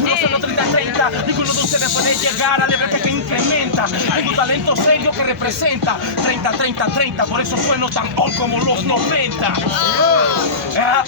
Uno solo 30-30, ninguno de ustedes puede llegar al nivel que incrementa. Hay un talento serio que representa 30-30-30, por eso sueno tan old como los 90.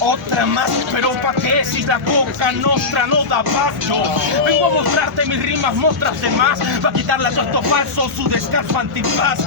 Otra más, pero pa' qué si la Coca Nostra no da paso. Vengo a mostrarte mis rimas, mostrarte más, pa' quitarle a todo esto falso su descanso antifaz.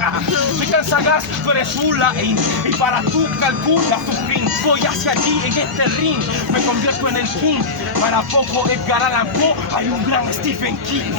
Soy tan sagaz, tú eres Ulain, y para tú calcula tu fin. Voy hacia allí en este ring, me convierto en el king. Para poco Edgar Allan Poe, hay un gran Stephen King.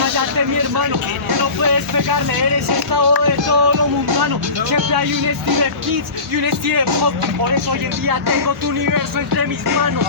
Cállate mi hermano, que no puedes pegarle, eres estado de todo lo mundano. Siempre hay un Stephen King y un Stephen Hawking, por eso hoy en día tengo tu universo entre mis manos.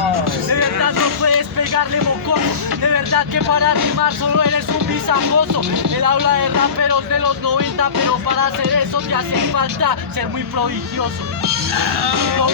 De verdad no puedes pegarle mocoso, de verdad que para rimar solo eres un bisajoso. Él habla de raperos de los 90, pero para hacer eso te hace falta ser muy prodigioso. No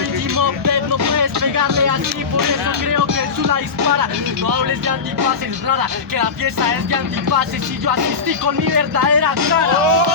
puedes pegarle así, por eso creo que él la dispara. No hables de antipases, rara, que la fiesta es de antipases y yo asistí con mi verdadera cara.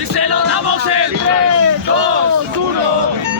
Y se lo damos en 3, 2, 1.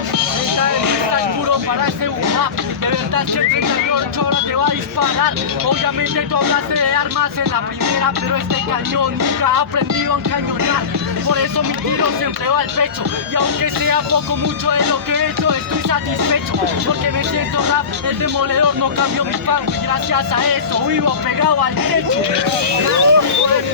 Estás puro para ese rap. De verdad que 38 horas te va a disparar. Obviamente tú hablaste de armas en la primera, pero este cañón nunca ha aprendido a encañonar. Por eso mi tiro siempre va al pecho. Y aunque sea poco mucho de lo que he hecho, estoy satisfecho. Porque me siento rap, el demoledor no cambió mi pan. Y gracias a eso vivo pegado al techo. Hijo de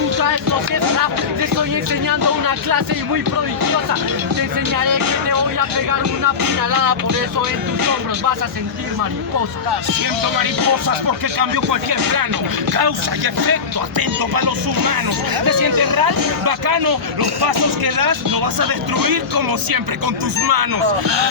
puta, esto que es rap. Te estoy enseñando una clase muy prodigiosa. Te enseñaré que te voy a pegar una puñalada. Por eso en tus hombros vas a sentir mariposas. Siento mariposas porque cambio cualquier plano. Causa y efecto, atento para los humanos. ¿Te sientes real? Bacano. Los pasos que das lo vas a destruir como siempre con tus manos.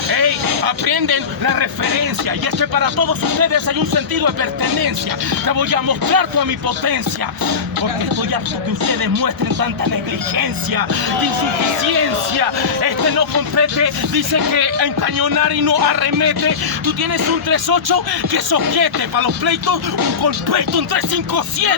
Ey, aprenden la referencia. Y es que para todos ustedes hay un sentido de pertenencia. Te voy a mostrar toda mi potencia. Porque estoy harto que ustedes muestren tanta negligencia, insuficiencia. Este no compete, dice que a encañonar y no arremete. Tú tienes un 3-8 que soquete. Para los pleitos, un golpeito, un 3-5-7.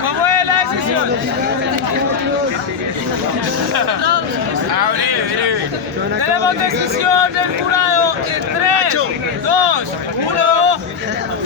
¿Cómo es la decisión? Tenemos decisión del jurado en 3, 2, 1.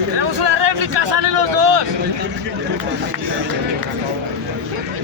Tenemos una réplica, salen los dos.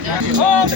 Pero vamos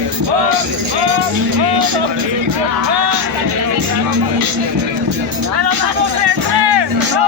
en 3, 2,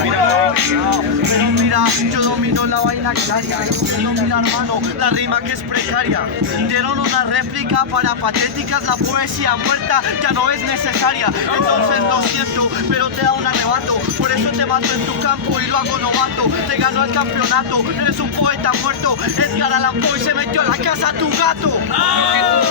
1. Pero mira, yo domino la vaina clásica. Pero mira hermano, la rima que es precaria. Dieron una réplica para patéticas, la poesía muerta ya no es necesaria. Entonces lo siento, pero te da un arrebato. Por eso te mato en tu campo y lo hago novato. Te ganó el campeonato, eres un poeta muerto. Edgar Allan Poe se metió a la casa a tu gato. Tu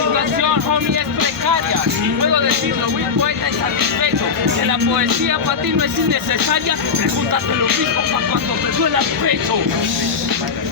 situación, homie, es precaria. Puedo decirlo, un poeta insatisfecho. Que la poesía para ti no es innecesaria. Pregúntate lo mismo para cuando te duela el pecho.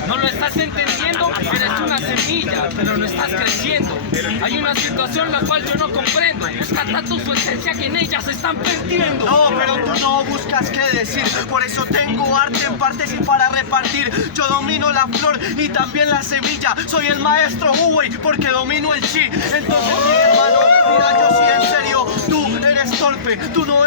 No lo estás entendiendo, eres una semilla, pero no estás creciendo. Hay una situación la cual yo no comprendo. Busca tanto su esencia que en ella se están perdiendo. No, pero tú no buscas qué decir. Por eso tengo arte en partes y para repartir. Yo domino la flor y también la semilla. Soy el maestro Uwey porque domino el chi. Entonces mi hermano, mira yo sí en serio. Tú eres torpe, tú no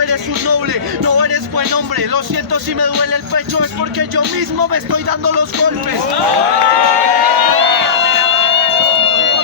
eres un noble, no eres buen hombre. Lo siento si me duele el pecho, es porque yo mismo me estoy dando los golpes.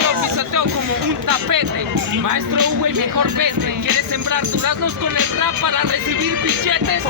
Lo pisoteo como un tapete. Maestro Uwey, mejor vete. ¿Quieres sembrar duraznos con el rap para recibir billetes?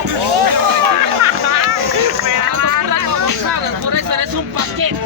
Por eso eres un paquete.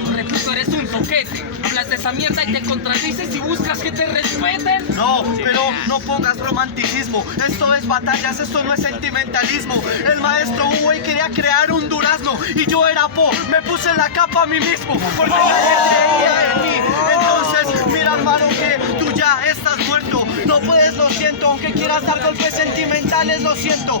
Repito, eres un soquete. Hablas de esa mierda y te contradices y buscas que te respeten. No, pero no pongas romanticismo. Esto es batallas, esto no es sentimentalismo. El maestro Uwey quería crear un durazno y yo era Po. Me puse la capa a mí mismo porque nadie creía en mí. Entonces, mira hermano que tú ya estás muerto. No puedes, lo siento, aunque quieras dar golpes sentimentales, lo siento,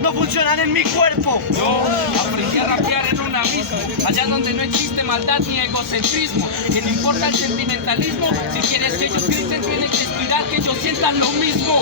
no funcionan en mi cuerpo. Yo aprendí a rapear en un abismo, allá donde no existe maldad ni egocentrismo. Que no importa el sentimentalismo, si quieres que ellos griten, tienen que inspirar que ellos sientan lo mismo.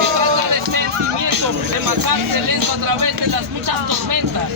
Se trata de sentimiento, de matarse lento a través de las muchas tormentas.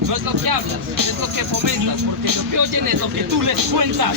No es lo que hablas, es lo que fomentas, porque lo que oyen es lo que tú les cuentas.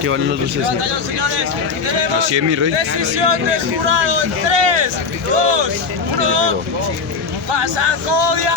¿Qué valen los dulces? Así es, mi rey. Decisión del jurado en 3, 2, 1. Pasa Jodia.